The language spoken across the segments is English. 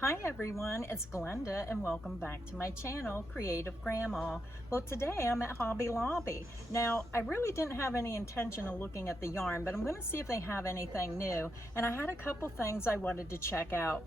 Hi everyone, it's Glenda and welcome back to my channel, Creative Grandma. Well, today I'm at Hobby Lobby. Now, I really didn't have any intention of looking at the yarn, but I'm going to see if they have anything new. And I had a couple things I wanted to check out.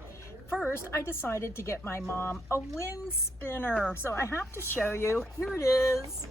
First, I decided to get my mom a wind spinner. So I have to show you. Here it is.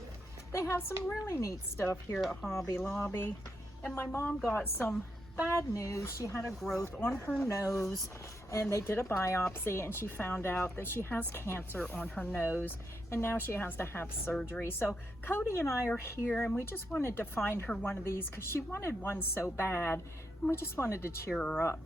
They have some really neat stuff here at Hobby Lobby. And my mom got some bad news. She had a growth on her nose and they did a biopsy and she found out that she has cancer on her nose and now she has to have surgery. So Cody and I are here and we just wanted to find her one of these because she wanted one so bad and we just wanted to cheer her up.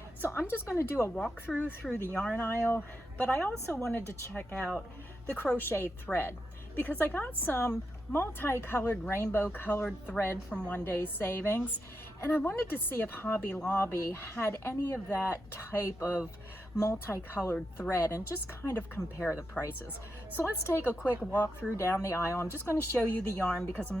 So I'm just going to do a walkthrough through the yarn aisle, but I also wanted to check out the crochet thread because I got some multicolored rainbow colored thread from One Day Savings, and I wanted to see if Hobby Lobby had any of that type of multicolored thread and just kind of compare the prices. So let's take a quick walk through down the aisle. I'm just going to show you the yarn because I'm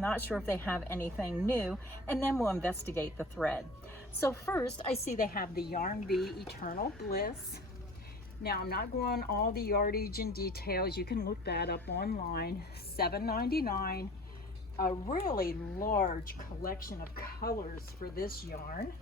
not sure if they have anything new, and then we'll investigate the thread. So first I see they have the Yarn Bee Eternal Bliss. Now, I'm not going all the yardage and details. You can look that up online. $7.99. A really large collection of colors for this yarn.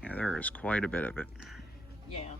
Yeah, there is quite a bit of it. Yeah.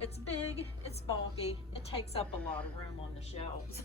It's big, it's bulky, it takes up a lot of room on the shelves.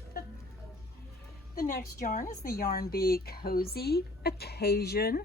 The next yarn is the Yarn Bee Cozy Occasion.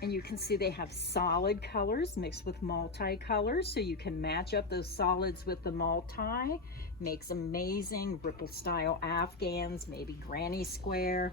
And you can see they have solid colors mixed with multi-colors, so you can match up those solids with the multi. Makes amazing ripple style afghans, maybe granny square.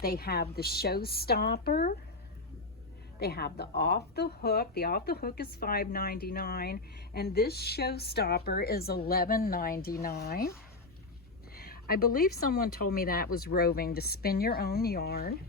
They have the showstopper. They have the off the hook. The off the hook is $5.99, and this showstopper is $11.99. I believe someone told me that was roving to spin your own yarn.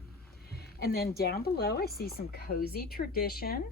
And then down below, I see some Cozy Tradition.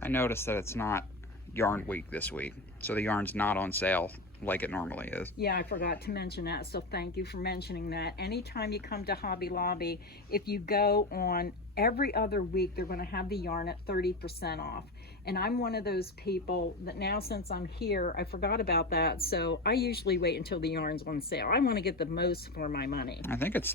I noticed that it's not yarn week this week, so the yarn's not on sale like it normally is. Yeah, I forgot to mention that, so thank you for mentioning that. Anytime you come to Hobby Lobby, if you go on every other week, they're going to have the yarn at 30% off. And I'm one of those people that now, since I'm here, I forgot about that, so I usually wait until the yarn's on sale. I want to get the most for my money. I think it's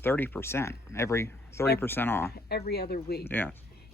30%, every 30% off. Every other week. Yeah.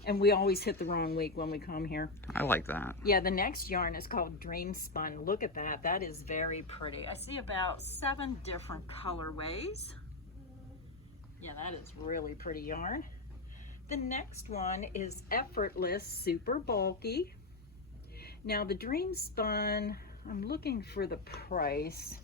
And we always hit the wrong week when we come here. I like that. Yeah, the next yarn is called Dream Spun. Look at that. That is very pretty. I see about 7 different colorways. Yeah, that is really pretty yarn. The next one is Effortless Super Bulky. Now the Dream Spun, I'm looking for the price.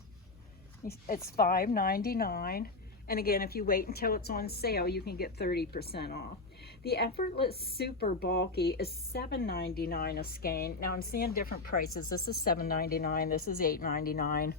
It's $5.99. And again, if you wait until it's on sale, you can get 30% off. The Effortless Super Bulky is $7.99 a skein. Now I'm seeing different prices. This is $7.99, this is $8.99.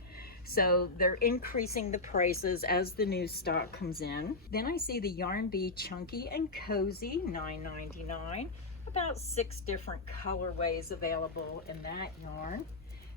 So they're increasing the prices as the new stock comes in. Then I see the Yarn Bee Chunky and Cozy, $9.99. About 6 different colorways available in that yarn.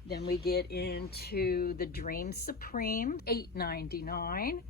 Then we get into the Dream Supreme, $8.99.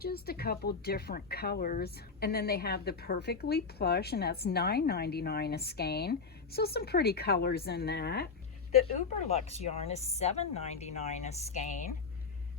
Just a couple different colors. And then they have the Perfectly Plush, and that's $9.99 a skein. So some pretty colors in that. The Uberlux yarn is $7.99 a skein.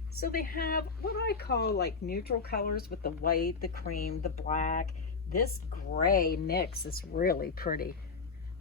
So they have what I call like neutral colors with the white, the cream, the black. This gray mix is really pretty.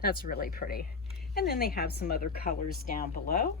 That's really pretty. And then they have some other colors down below.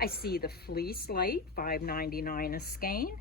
I see the Fleece Light, $5.99 a skein.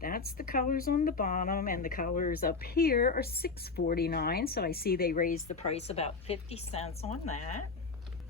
That's the colors on the bottom, and the colors up here are $6.49. So I see they raised the price about 50 cents on that.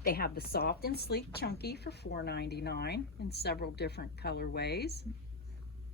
They have the Soft and Sleek Chunky for $4.99 in several different colorways.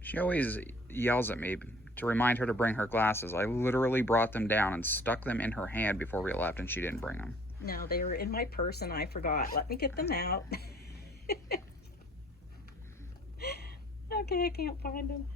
She always yells at me to remind her to bring her glasses. I literally brought them down and stuck them in her hand before we left, and she didn't bring them. No, they were in my purse and I forgot. Let me get them out. Okay, I can't find them.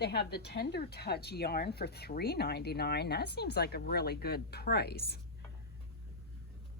They have the Tender Touch yarn for $3.99. That seems like a really good price.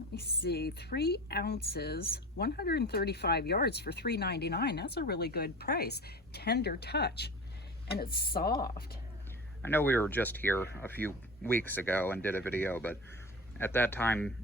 Let me see, 3 ounces, 135 yards for $3.99. That's a really good price. Tender Touch, and it's soft. I know we were just here a few weeks ago and did a video, but at that time,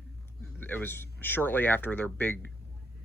it was shortly after their big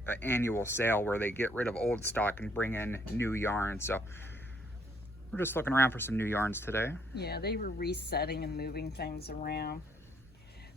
an annual sale where they get rid of old stock and bring in new yarn. So we're just looking around for some new yarns today. Yeah, they were resetting and moving things around.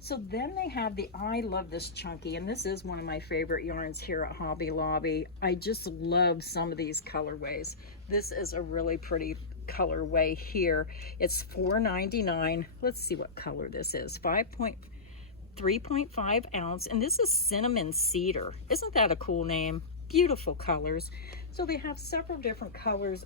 So then they have the I Love This Chunky, and this is one of my favorite yarns here at Hobby Lobby. I just love some of these colorways. This is a really pretty colorway here. It's $4.99. Let's see what color this is. 3.5 ounce, and this is Cinnamon Cedar. Isn't that a cool name? Beautiful colors. So they have several different colors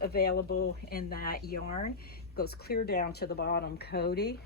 available in that yarn. It goes clear down to the bottom, Cody.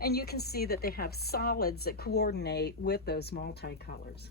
And you can see that they have solids that coordinate with those multicolors.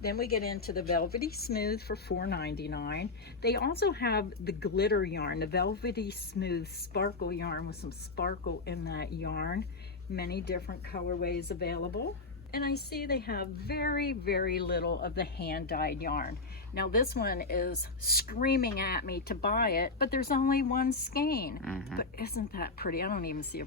Then we get into the Velvety Smooth for $4.99. They also have the glitter yarn, the Velvety Smooth sparkle yarn with some sparkle in that yarn. Many different colorways available. And I see they have very, very little of the hand-dyed yarn. Now this one is screaming at me to buy it, but there's only one skein. But isn't that pretty? I don't even see a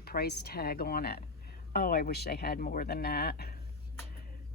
price tag on it. Oh, I wish they had more than that.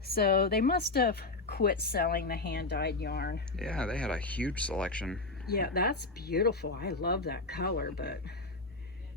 So they must have quit selling the hand-dyed yarn. Yeah, they had a huge selection. Yeah, that's beautiful. I love that color, but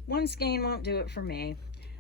one skein won't do it for me.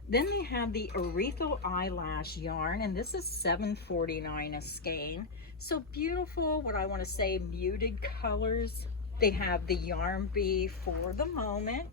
Then they have the Urethral Eyelash yarn, and this is $7.49 a skein. So beautiful, what I want to say, muted colors. They have the Yarn Bee For the Moment,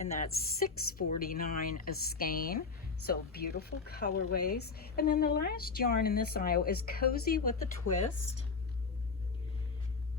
and that's $6.49 a skein. So beautiful colorways. And then the last yarn in this aisle is Cozy with a Twist,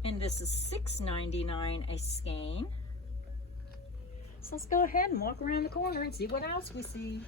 and this is $6.99 a skein. So let's go ahead and walk around the corner and see what else we see.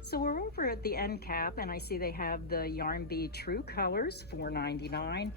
So we're over at the end cap, and I see they have the Yarn Bee True Colors, $4.99.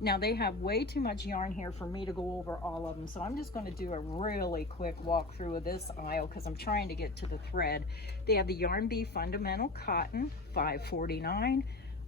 Now they have way too much yarn here for me to go over all of them, so I'm just going to do a really quick walkthrough of this aisle because I'm trying to get to the thread. They have the Yarn Bee Fundamental Cotton, $5.49.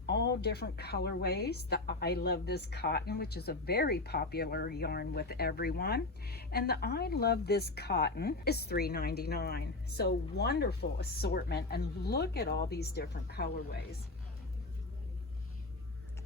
All different colorways. The I Love This Cotton, which is a very popular yarn with everyone. And the I Love This Cotton is $3.99. So wonderful assortment, and look at all these different colorways.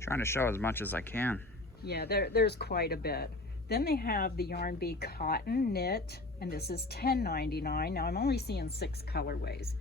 Trying to show as much as I can. Yeah, there's quite a bit. Then they have the Yarn Bee Cotton Knit, and this is $10.99. Now I'm only seeing 6 colorways.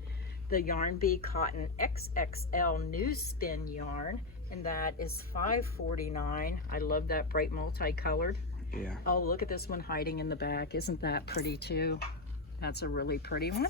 The Yarn Bee Cotton XXL News Spin yarn, and that is $5.49. I love that bright multicolored. Yeah. Oh, look at this one hiding in the back. Isn't that pretty too? That's a really pretty one.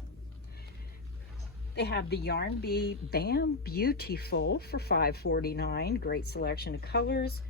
They have the Yarn Bee Bam Beautiful for $5.49. Great selection of colors.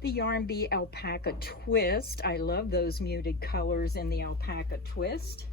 The Yarn Bee Alpaca Twist. I love those muted colors in the Alpaca Twist.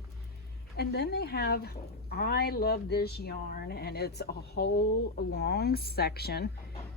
And then they have I Love This Yarn, and it's a whole long section.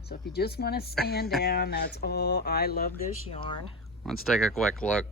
So if you just want to stand down, that's all I Love This Yarn. Let's take a quick look.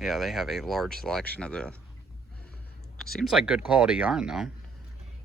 Yeah, they have a large selection of the... Seems like good quality yarn, though.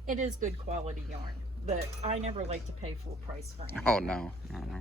It is good quality yarn, but I never like to pay full price for anything. Oh, no. No, no.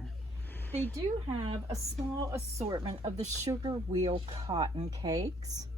They do have a small assortment of the Sugar Wheel Cotton Cakes.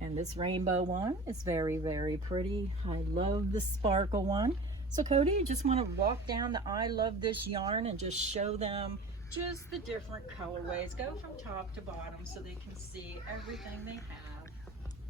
And this rainbow one is very, very pretty. I love the sparkle one. So Cody, you just want to walk down the I Love This Yarn and just show them just the different colorways. Go from top to bottom so they can see everything they have.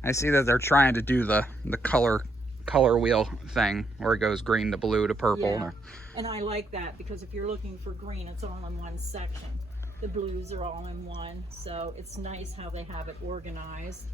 I see that they're trying to do the color wheel thing where it goes green to blue to purple. Yeah. And I like that because if you're looking for green, it's all in one section. The blues are all in one, so it's nice how they have it organized.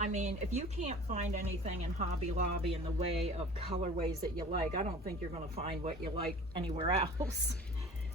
I mean, if you can't find anything in Hobby Lobby in the way of colorways that you like, I don't think you're going to find what you like anywhere else.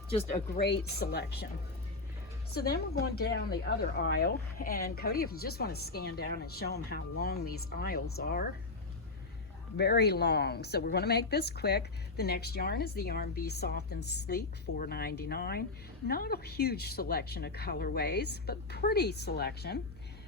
Just a great selection. So then we're going down the other aisle, and Cody, if you just want to scan down and show them how long these aisles are. Very long. So we're going to make this quick. The next yarn is the Yarn Bee Soft and Sleek, $4.99. Not a huge selection of colorways, but pretty selection.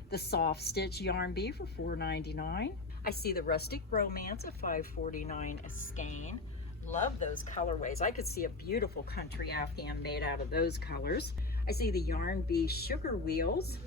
The Soft Stitch Yarn Bee for $4.99. I see the Rustic Romance at $5.49 a skein. Love those colorways. I could see a beautiful country Afghan made out of those colors. I see the Yarn Bee Sugar Wheels.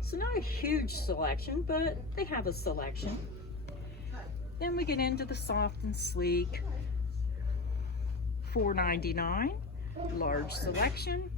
So not a huge selection, but they have a selection. Then we get into the Soft and Sleek, $4.99. Large selection.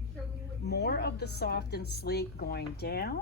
More of the soft and sleek going down.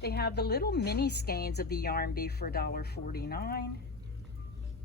They have the little mini skeins of the yarn bee for $1.49.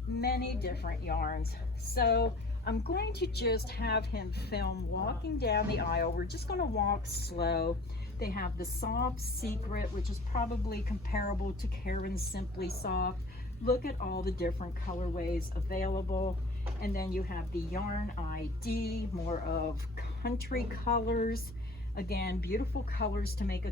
Many different yarns. So I'm going to just have him film walking down the aisle. We're just going to walk slow. They have the Soft Secret, which is probably comparable to Karen's Simply Soft. Look at all the different colorways available. And then you have the Yarn ID, more of country colors. Again, beautiful colors to make a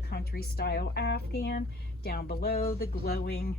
country style Afghan. Down below, the glowing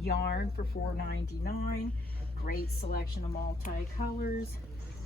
yarn for $4.99. Great selection of multi-colors.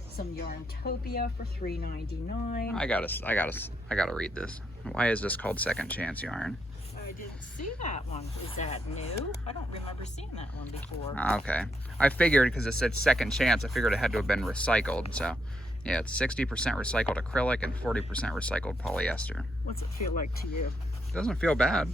Some Yarntopia for $3.99. I gotta read this. Why is this called Second Chance yarn? I didn't see that one. Is that new? I don't remember seeing that one before. Okay. I figured, because it said Second Chance, I figured it had to have been recycled. So, yeah, it's 60% recycled acrylic and 40% recycled polyester. What's it feel like to you? Doesn't feel bad.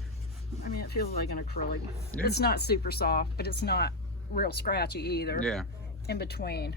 I mean, it feels like an acrylic. Yeah. It's not super soft, but it's not real scratchy either. Yeah. In between.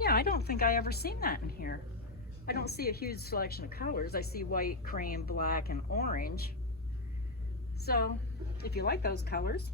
Yeah, I don't think I ever seen that in here. I don't see a huge selection of colors. I see white, cream, black, and orange. So, if you like those colors.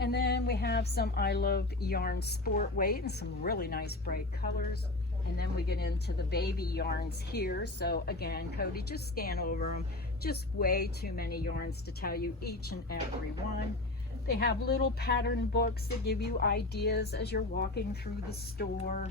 And then we have some I Love Yarn Sport Weight and some really nice bright colors. And then we get into the baby yarns here. So again, Cody, just scan over them. Just way too many yarns to tell you each and every one. They have little pattern books that give you ideas as you're walking through the store.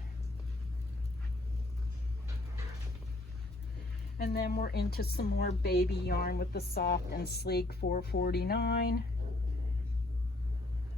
And then we're into some more baby yarn with the Soft and Sleek $4.49.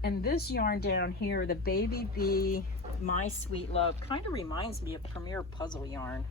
And this yarn down here, the Baby Bee My Sweet Love, kind of reminds me of Premier Puzzle yarn.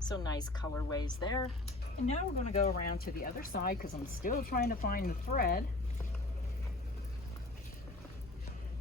So nice colorways there. And now we're going to go around to the other side because I'm still trying to find the thread.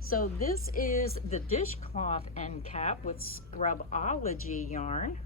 So this is the dishcloth end cap with Scrubology yarn.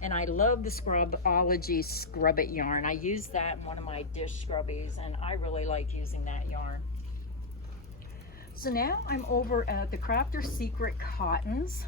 And I love the Scrubology Scrub It yarn. I use that in one of my dish scrubbies, and I really like using that yarn. So now I'm over at the Crafter Secret Cottons.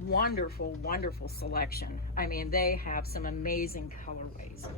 Wonderful, wonderful selection. I mean, they have some amazing colorways.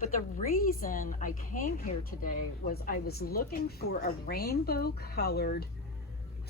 But the reason I came here today was I was looking for a rainbow colored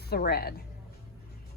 thread,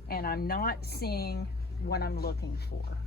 and I'm not seeing what I'm looking for.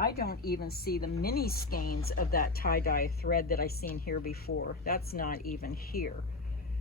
I don't even see the mini skeins of that tie-dye thread that I seen here before. That's not even here.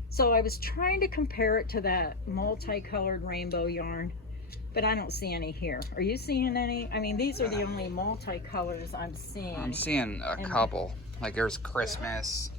So I was trying to compare it to that multicolored rainbow yarn, but I don't see any here. Are you seeing any? I mean, these are the only multicolors I'm seeing. I'm seeing a couple. Like there's Christmas,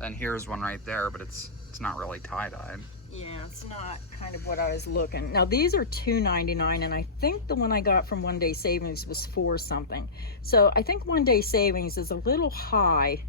then here's one right there, but it's not really tie-dyed. Yeah, it's not kind of what I was looking. Now these are $2.99, and I think the one I got from One Day Savings was $4 something. So I think One Day Savings is a little high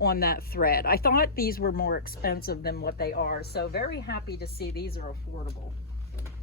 on that thread. I thought these were more expensive than what they are. So very happy to see these are affordable.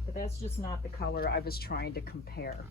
But that's just not the color I was trying to compare.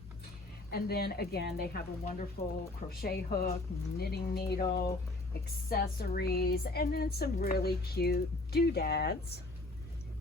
And then again, they have a wonderful crochet hook, knitting needle, accessories, and then some really cute doodads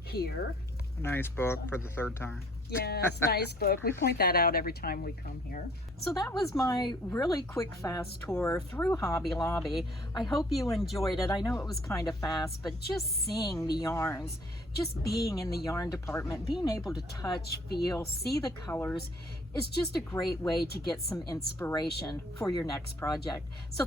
here. Nice book for the third time. Yes, nice book. We point that out every time we come here. So that was my really quick, fast tour through Hobby Lobby. I hope you enjoyed it. I know it was kind of fast, but just seeing the yarns, just being in the yarn department, being able to touch, feel, see the colors is just a great way to get some inspiration for your next project. So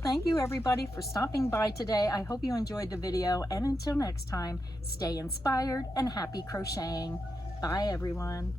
thank you everybody for stopping by today. I hope you enjoyed the video, and until next time, stay inspired and happy crocheting. Bye everyone.